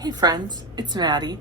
Hey friends, it's Maddie.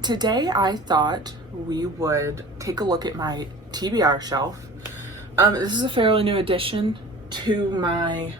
Today I thought we would take a look at my TBR shelf. This is a fairly new addition to my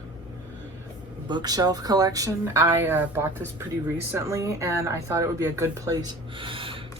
bookshelf collection. I bought this pretty recently and I thought it would be a good place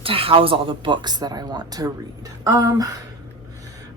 to house all the books that I want to read.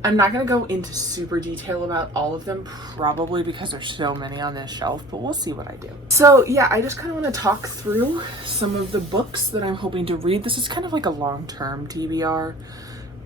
I'm not going to go into super detail about all of them, probably because there's so many on this shelf, but we'll see what I do. So yeah, I just kind of want to talk through some of the books that I'm hoping to read. This is kind of like a long-term TBR.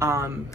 I'm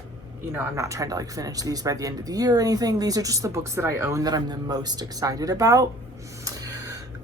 not trying to like finish these by the end of the year or anything. These are just the books that I own that I'm the most excited about.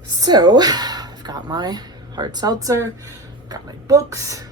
So I've got my hard seltzer, got my books.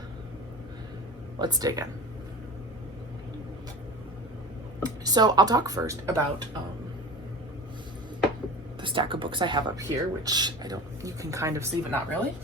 Let's dig in. So I'll talk first about the stack of books I have up here, which you can kind of see, but not really.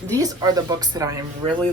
These are the books that I am really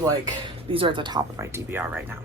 these are at the top of my TBR right now.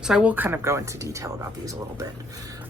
So I will kind of go into detail about these a little bit.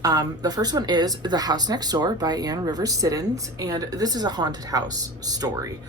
The first one is The House Next Door by Anne Rivers Siddons, and this is a haunted house story.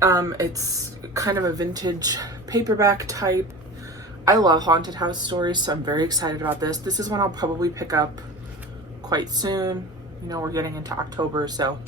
It's kind of a vintage paperback type. I love haunted house stories, so I'm very excited about this. This is one I'll probably pick up quite soon. We're getting into October, so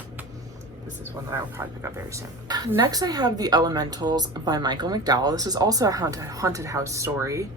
this is one that I'll probably pick up very soon. Next, I have The Elementals by Michael McDowell. This is also a haunted house story.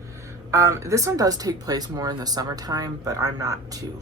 This one does take place more in the summertime, but I'm not too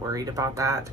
worried about that.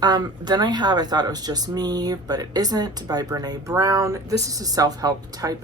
Then I Thought It Was Just Me, But It Isn't by Brene Brown. This is a self-help type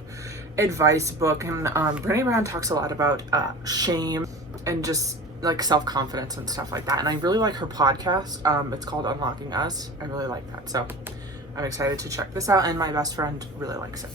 advice book, and Brene Brown talks a lot about shame and just self-confidence and stuff like that, and I really like her podcast. It's called Unlocking Us. I really like that, so I'm excited to check this out, and my best friend really likes it.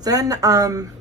Then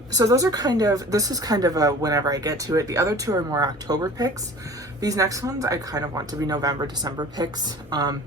so those are this is kind of a whenever I get to it. The other two are more October picks. These next ones I kind of want to be November, December picks. I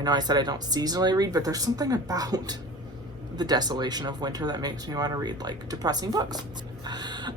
know I said I don't seasonally read, but there's something about the desolation of winter that makes me want to read depressing books.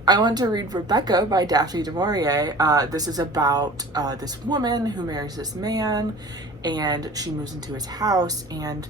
I want to read Rebecca by Daphne du Maurier. This is about this woman who marries this man, and she moves into his house, and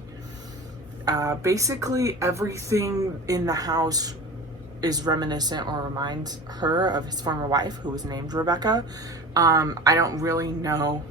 basically everything in the house is reminiscent or reminds her of his former wife, who was named Rebecca. I don't really know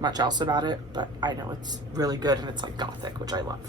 much else about it, but I know it's really good, and it's gothic, which I love.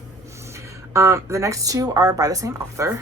The next two are by the same author.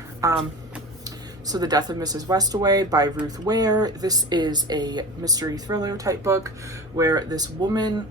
So The Death of Mrs. Westaway by Ruth Ware. This is a mystery thriller type book where this woman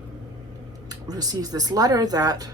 receives this letter that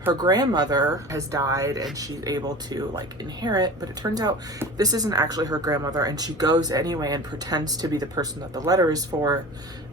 her grandmother has died and she's able to inherit, but it turns out this isn't actually her grandmother, and she goes anyway and pretends to be the person that the letter is for,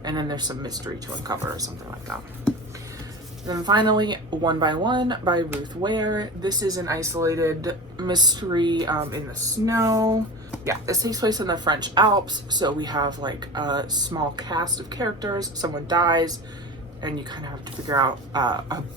and then there's some mystery to uncover or something like that. Then finally, One by One by Ruth Ware. This is an isolated mystery in the snow. Yeah, this takes place in the French Alps, so we have a small cast of characters. Someone dies, and you kind of have to figure out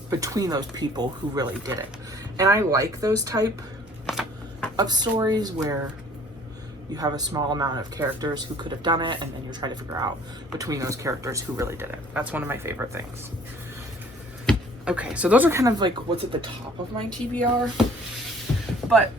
between those people who really did it. And I like those type of stories where you have a small amount of characters who could have done it, and then you're trying to figure out between those characters who really did it. That's one of my favorite things. Okay, so those are kind of what's at the top of my TBR, but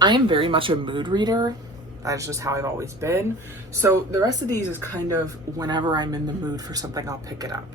I am very much a mood reader. That's just how I've always been. So the rest of these is kind of whenever I'm in the mood for something, I'll pick it up.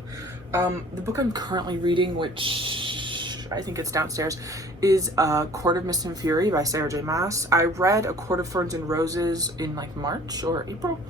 The book I'm currently reading, which I think it's downstairs, is Court of Mist and Fury by Sarah J. Maas. I read A Court of Thorns and Roses in March or April,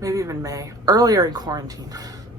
maybe even May, earlier in quarantine.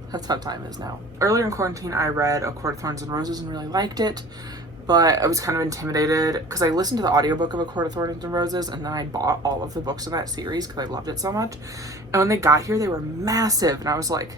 That's how time is now. Earlier in quarantine, I read A Court of Thorns and Roses and really liked it, but I was kind of intimidated because I listened to the audiobook of A Court of Thorns and Roses, and then I bought all of the books in that series because I loved it so much. And when they got here, they were massive, and I was like,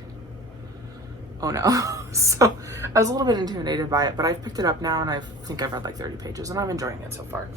oh no. So I was a little bit intimidated by it, but I've picked it up now, and I think I've read 30 pages, and I'm enjoying it so far.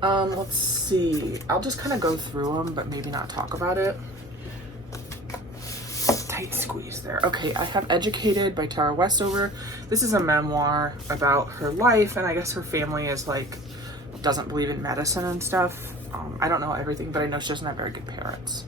Let's see. I'll just kind of go through them, but maybe not talk about it. Tight squeeze there. Okay, I have Educated by Tara Westover. This is a memoir about her life, and I guess her family is doesn't believe in medicine and stuff. I don't know everything, but I know she doesn't have very good parents.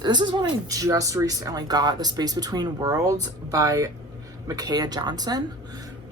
This is one I just recently got, The Space Between Worlds by Micaiah Johnson.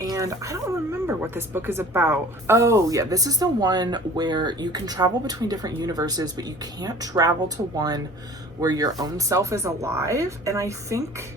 And I don't remember what this book is about. Oh yeah, this is the one where you can travel between different universes, but you can't travel to one where your own self is alive. And I think,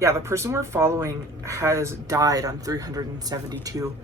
yeah, the person we're following has died on 372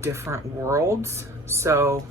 different worlds. So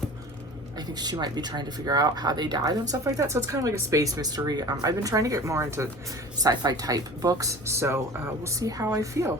I think she might be trying to figure out how they died and stuff like that. So it's kind of like a space mystery. I've been trying to get more into sci-fi type books, so we'll see how I feel.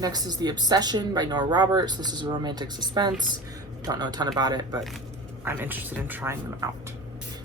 Next is The Obsession by Nora Roberts. This is a romantic suspense. Don't know a ton about it, but I'm interested in trying them out.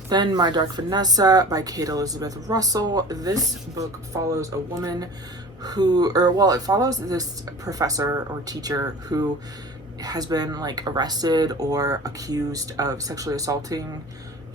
Then My Dark Vanessa by Kate Elizabeth Russell. This book follows a woman who, it follows this professor or teacher who has been like arrested or accused of sexually assaulting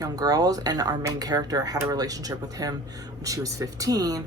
young girls, and our main character had a relationship with him when she was 15,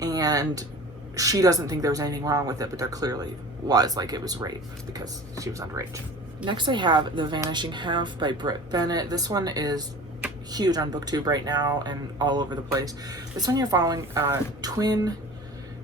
and she doesn't think there was anything wrong with it, but there clearly was, like it was rape because she was underage. Next I have The Vanishing Half by Brit Bennett. This one is huge on BookTube right now and all over the place. This one you're following twin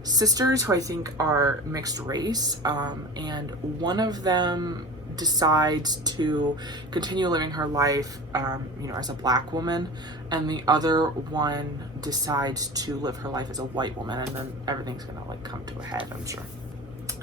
sisters who I think are mixed race, and one of them decides to continue living her life as a black woman, and the other one decides to live her life as a white woman, and then everything's gonna like come to a head, I'm sure.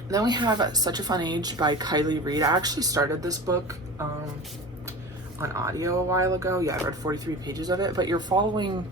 Then we have Such a Fun Age by Kylie Reed. I actually started this book on audio a while ago. Yeah, I read 43 pages of it, but you're following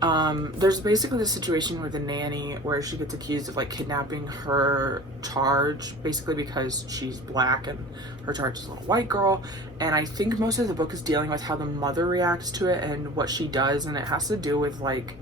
there's basically this situation with a nanny where she gets accused of like kidnapping her charge, basically because she's black and her charge is a little white girl. And I think most of the book is dealing with how the mother reacts to it and what she does, and it has to do with like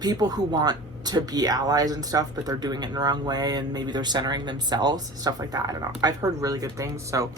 people who want to be allies and stuff, but they're doing it in the wrong way, and maybe they're centering themselves, stuff like that. I don't know. I've heard really good things, so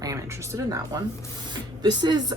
I am interested in that one. This is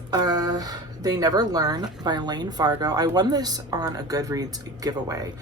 They Never Learn by Lane Fargo. I won this on a Goodreads giveaway,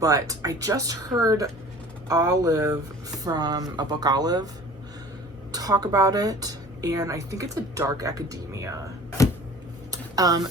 but I just heard Olive from A Book Olive talk about it, and I think it's a dark academia.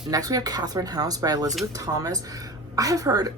Next we have Catherine House by Elizabeth Thomas. I have heard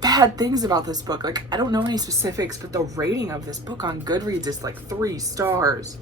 bad things about this book. Like, I don't know any specifics, but the rating of this book on Goodreads is like 3 stars.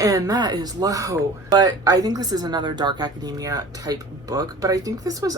And that is low. But I think this is another dark academia type book. But I think this was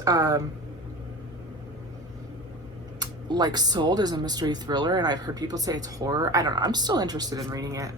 like sold as a mystery thriller, and I've heard people say it's horror. I don't know. I'm still interested in reading it.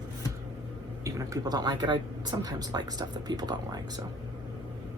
Even if people don't like it, I sometimes like stuff that people don't like, so.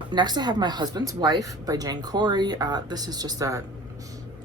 Next I have My Husband's Wife by Jane Corey. This is just a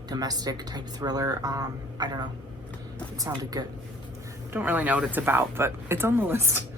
domestic type thriller. I don't know. It sounded good. Don't really know what it's about, but it's on the list.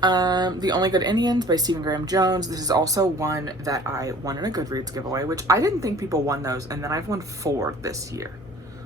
The Only Good Indians by Stephen Graham Jones. This is also one that I won in a Goodreads giveaway, which I didn't think people won those, and then I've won 4 this year.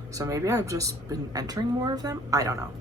So maybe I've just been entering more of them. I don't know.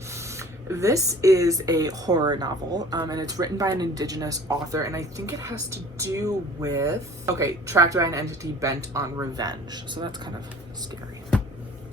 This is a horror novel, and it's written by an Indigenous author, and I think it has to do with, tracked by an entity bent on revenge. So that's kind of scary.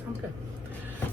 Sounds good.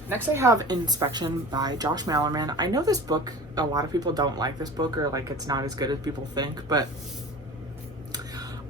Next I have Inspection by Josh Malerman. I know this book, a lot of people don't like this book, or like it's not as good as people think, but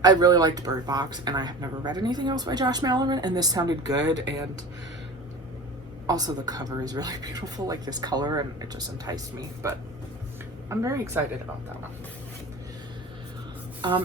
I really liked Bird Box, and I have never read anything else by Josh Malerman, and this sounded good, and also the cover is really beautiful, like this color, and it just enticed me, but I'm very excited about that one.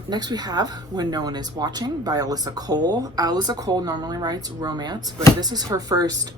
Next we have When No One Is Watching by Alyssa Cole. Alyssa Cole normally writes romance, but this is her first,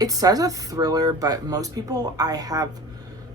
it says a thriller, but most people I have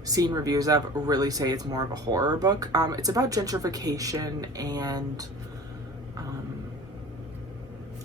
seen reviews of really say it's more of a horror book. It's about gentrification and,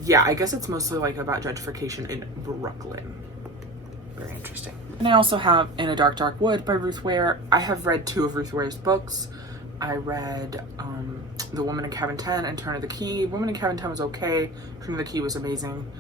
yeah, I guess it's mostly like about gentrification in Brooklyn. Very interesting. And I also have In a Dark, Dark Wood by Ruth Ware. I have read 2 of Ruth Ware's books. I read The Woman in Cabin 10 and Turn of the Key. Woman in Cabin 10 was okay. Turn of the Key was amazing.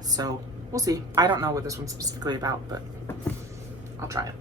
So we'll see. I don't know what this one's specifically about, but I'll try it.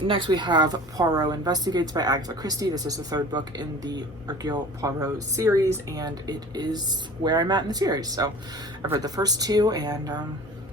Next we have Poirot Investigates by Agatha Christie. This is the 3rd book in the Hercule Poirot series, and it is where I'm at in the series. So I've read the first 2, and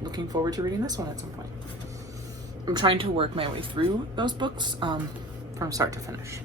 looking forward to reading this one at some point. I'm trying to work my way through those books from start to finish.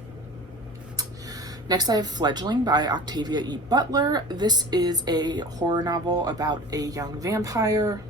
Next, I have Fledgling by Octavia E. Butler. This is a horror novel about a young vampire.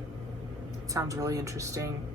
Sounds really interesting.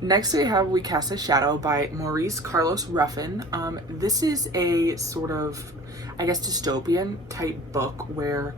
Next, we Cast a Shadow by Maurice Carlos Ruffin. This is a sort of, I guess, dystopian type book where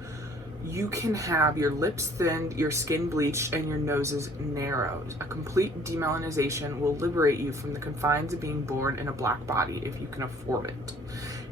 you can have your lips thinned, your skin bleached, and your noses narrowed. A complete demelanization will liberate you from the confines of being born in a black body if you can afford it.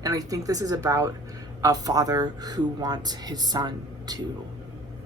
And I think this is about a father who wants his son to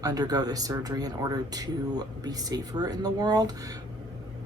undergo this surgery in order to be safer in the world.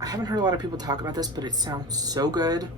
I haven't heard a lot of people talk about this, but it sounds so good.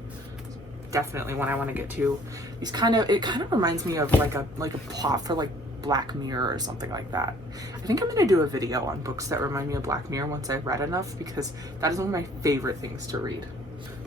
Definitely one I want to get to. It kind of reminds me of like a plot for like Black Mirror or something like that. I think I'm going to do a video on books that remind me of Black Mirror once I've read enough, because that is one of my favorite things to read.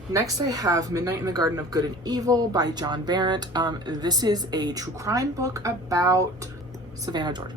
Next, I have Midnight in the Garden of Good and Evil by John Berendt. This is a true crime book about Savannah, Georgia.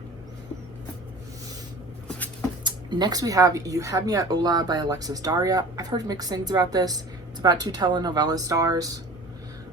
Next, we have You Had Me at Hola by Alexis Daria. I've heard mixed things about this. It's about two telenovela stars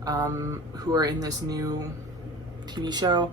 who are in this new TV show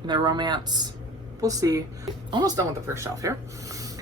and their romance. We'll see. Almost done with the first shelf here.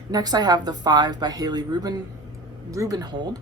Next, I have The Five by Haley Rubenhold.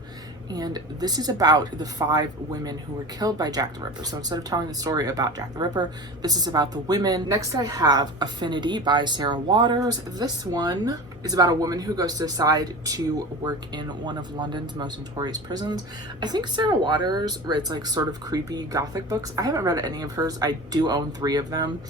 And this is about the 5 women who were killed by Jack the Ripper. So instead of telling the story about Jack the Ripper, this is about the women. Next, I have Affinity by Sarah Waters. This one is about a woman who goes to decide to work in one of London's most notorious prisons. I think Sarah Waters writes like sort of creepy gothic books. I haven't read any of hers. I do own 3 of them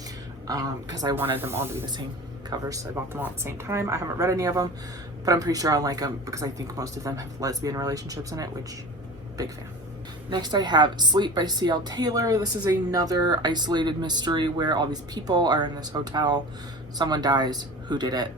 because I wanted them all to be the same covers. So I bought them all at the same time. I haven't read any of them, but I'm pretty sure I'll like them because I think most of them have lesbian relationships in it, which, big fan. Next, I have Sleep by C.L. Taylor. This is another isolated mystery where all these people are in this hotel. Someone dies. Who did it?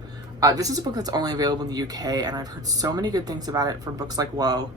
This is a book that's only available in the UK, and I've heard so many good things about it from books like Whoa,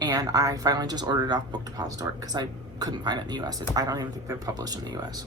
and I finally just ordered it off Book Depository because I couldn't find it in the US. I don't even think they're published in the US.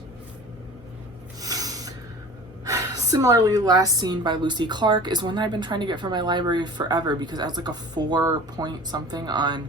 Similarly, Last Seen by Lucy Clark is one that I've been trying to get for my library forever because it has like a 4 point something on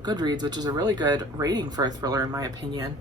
Goodreads, which is a really good rating for a thriller in my opinion.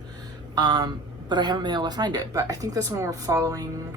But I haven't been able to find it. But I think this one we're following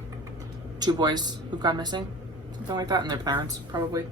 2 boys who've gone missing, something like that, and their parents probably.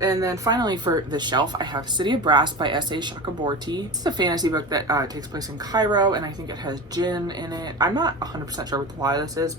And then finally for the shelf, I have City of Brass by S.A. Chakraborty. It's a fantasy book that takes place in Cairo, and I think it has gin in it. I'm not 100% sure what the plot of this is.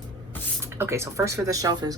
Okay, so first for the shelf is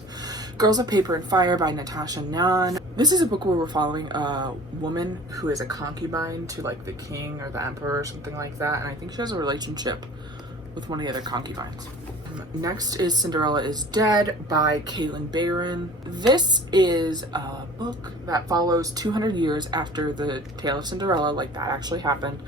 Girls of Paper and Fire by Natasha Nan. This is a book where we're following a woman who is a concubine to like the king or the emperor or something like that, and I think she has a relationship with one of the other concubines. Next is Cinderella is Dead by Caitlin Barron. This is a book that follows 200 years after the tale of Cinderella, like that actually happened,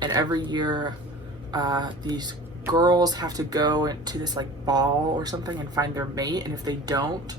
and every year these girls have to go to this like ball or something and find their mate, and if they don't,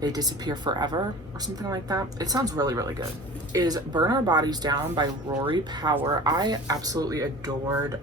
they disappear forever or something like that. It sounds really, really good. Is Burn Our Bodies Down by Rory Power. I absolutely adored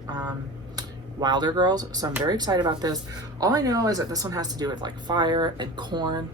Wilder Girls, so I'm very excited about this. All I know is that this one has to do with like fire and corn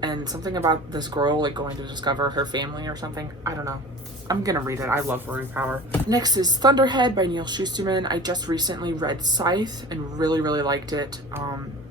and something about this girl like going to discover her family or something. I don't know. I'm gonna read it. I love Rory Power. Next is Thunderhead by Neil Shusterman. I just recently read Scythe and really, really liked it.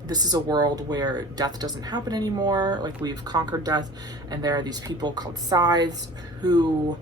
This is a world where death doesn't happen anymore. Like, we've conquered death, and there are these people called Scythes who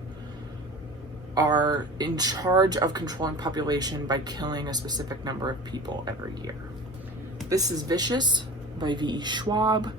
are in charge of controlling population by killing a specific number of people every year. This is Vicious by V.E. Schwab.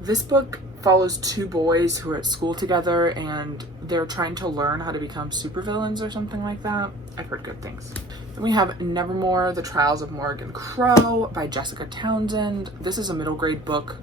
This book follows 2 boys who are at school together and they're trying to learn how to become supervillains or something like that. I've heard good things. Then we have Nevermore, The Trials of Morgan Crow by Jessica Townsend. This is a middle grade book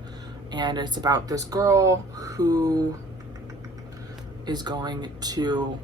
and it's about this girl who is going to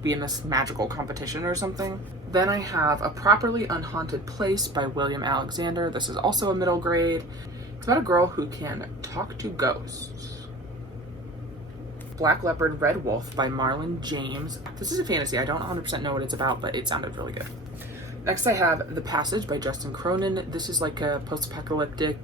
be in this magical competition or something. Then I have A Properly Unhaunted Place by William Alexander. This is also a middle grade. It's about a girl who can talk to ghosts. Black Leopard Red Wolf by Marlon James. This is a fantasy. I don't 100% know what it's about, but it sounded really good. Next I have The Passage by Justin Cronin. This is like a post-apocalyptic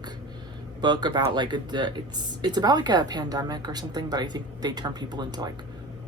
book about like it's about like a pandemic or something, but I think they turn people into like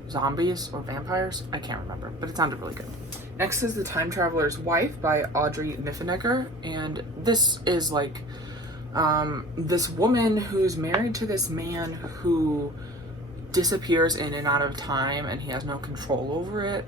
zombies or vampires. I can't remember, but it sounded really good. Next is The Time Traveler's Wife by Audrey Niffenegger, and this is like this woman who's married to this man who disappears in and out of time and he has no control over it.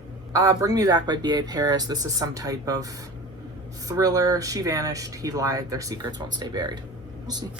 Bring Me Back by B.A. Paris. This is some type of thriller. She vanished, he lied, their secrets won't stay buried. We'll see.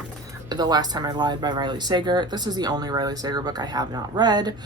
The Last Time I Lied by Riley Sager. This is the only Riley Sager book I have not read.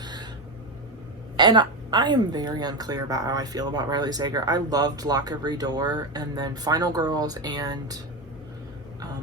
And I am very unclear about how I feel about Riley Sager. I loved Lock Every Door, and then Final Girls and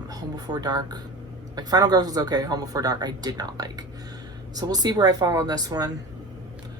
Home Before Dark. Like, Final Girls was okay, Home Before Dark I did not like. So we'll see where I fall on this one.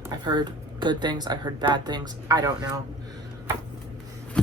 I've heard good things, I've heard bad things, I don't know.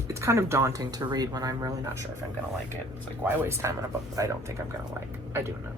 It's kind of daunting to read when I'm really not sure if I'm gonna like it. It's like, why waste time on a book that I don't think I'm gonna like? I do know.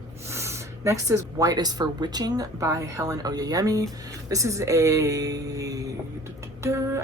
Next is White is for Witching by Helen Oyeyemi. This is I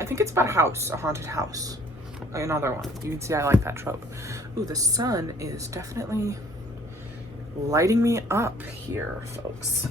think it's about a house, a haunted house. Another one. You can see I like that trope. Ooh, the sun is definitely lighting me up here, folks.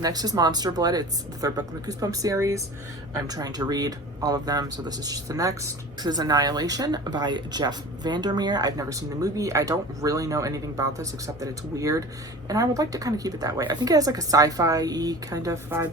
Next is Monster Blood. It's the third book in the Goosebumps series. I'm trying to read all of them, so this is just the next. This is Annihilation by Jeff Vandermeer. I've never seen the movie. I don't really know anything about this except that it's weird, and I would like to kind of keep it that way. I think it has like a sci-fi-y kind of vibe.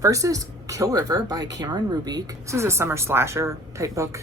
First is Kill River by Cameron Rubik. This is a summer slasher type book.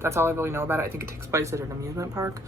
That's all I really know about it. I think it takes place at an amusement park.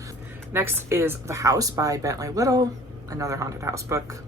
Next is The House by Bentley Little. Another haunted house book.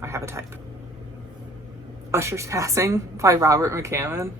I have a type. Usher's Passing by Robert McCammon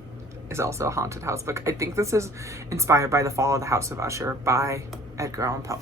is also a haunted house book. I think this is inspired by The Fall of the House of Usher by Edgar Allan Poe.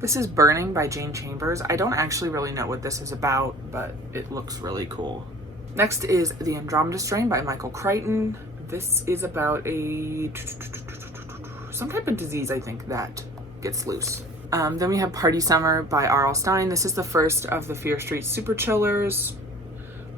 This is Burning by Jane Chambers. I don't actually really know what this is about, but it looks really cool. Next is The Andromeda Strain by Michael Crichton. This is about some type of disease, I think, that gets loose. Then we have Party Summer by R.L. Stine. This is the first of the Fear Street Super Chillers.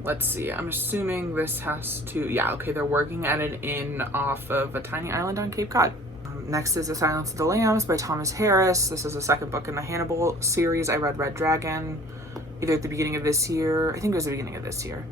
Let's see, I'm assuming this has to, yeah, okay, they're working at an inn off of a tiny island on Cape Cod. Next is The Silence of the Lambs by Thomas Harris. This is the second book in the Hannibal series. I read Red Dragon either at the beginning of this year. I think it was the beginning of this year.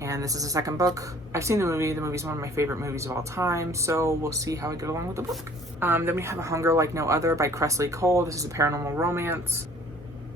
And this is the second book. I've seen the movie. The movie's one of my favorite movies of all time, so we'll see how I get along with the book. Then we have A Hunger Like No Other by Cressley Cole. This is a paranormal romance.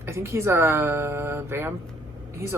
I think he's a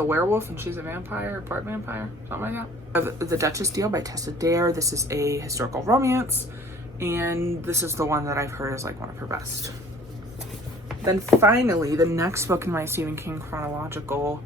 werewolf and she's a vampire, part vampire, something like that. The Duchess Deal by Tessa Dare. This is a historical romance, and this is the one that I've heard is like one of her best. Then finally, the next book in my Stephen King chronological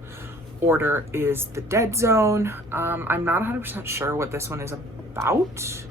order is The Dead Zone. I'm not 100% sure what this one is about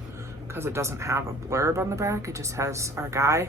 because it doesn't have a blurb on the back. It just has our guy.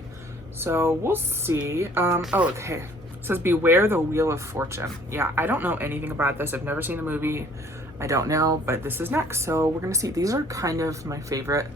So we'll see. Oh, okay. It says Beware the Wheel of Fortune. Yeah, I don't know anything about this. I've never seen the movie. I don't know, but this is next. So we're going to see. These are kind of my favorite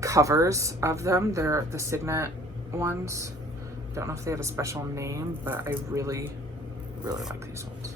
covers of them. They're the Signet ones. Don't know if they have a special name, but I really, really like these ones.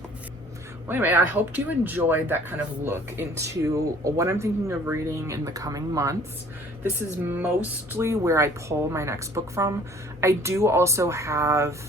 Well, anyway, I hope you enjoyed that kind of look into what I'm thinking of reading in the coming months. This is mostly where I pull my next book from. I do also have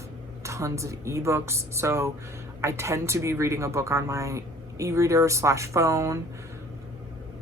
tons of ebooks, so I tend to be reading a book on my e-reader / phone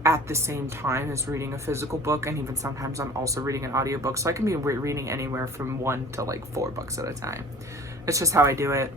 at the same time as reading a physical book, and even sometimes I'm also reading an audiobook, so I can be reading anywhere from 1 to like 4 books at a time. It's just how I do it.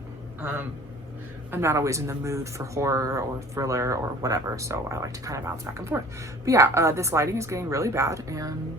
I'm not always in the mood for horror or thriller or whatever, so I like to kind of bounce back and forth. But yeah, this lighting is getting really bad, and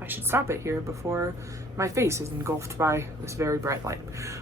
I should stop it here before my face is engulfed by this very bright light.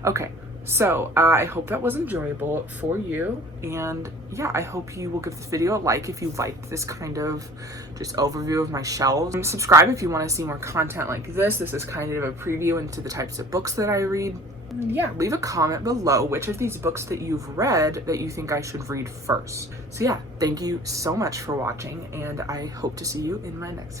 Okay, so I hope that was enjoyable for you, and yeah, I hope you will give this video a like if you liked this kind of just overview of my shelves. And subscribe if you want to see more content like this. This is kind of a preview into the types of books that I read. Yeah, leave a comment below which of these books that you've read that you think I should read first. So yeah, thank you so much for watching, and I hope to see you in my next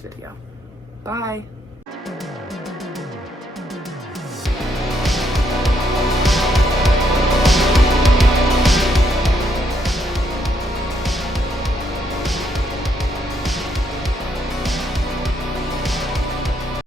video. Bye!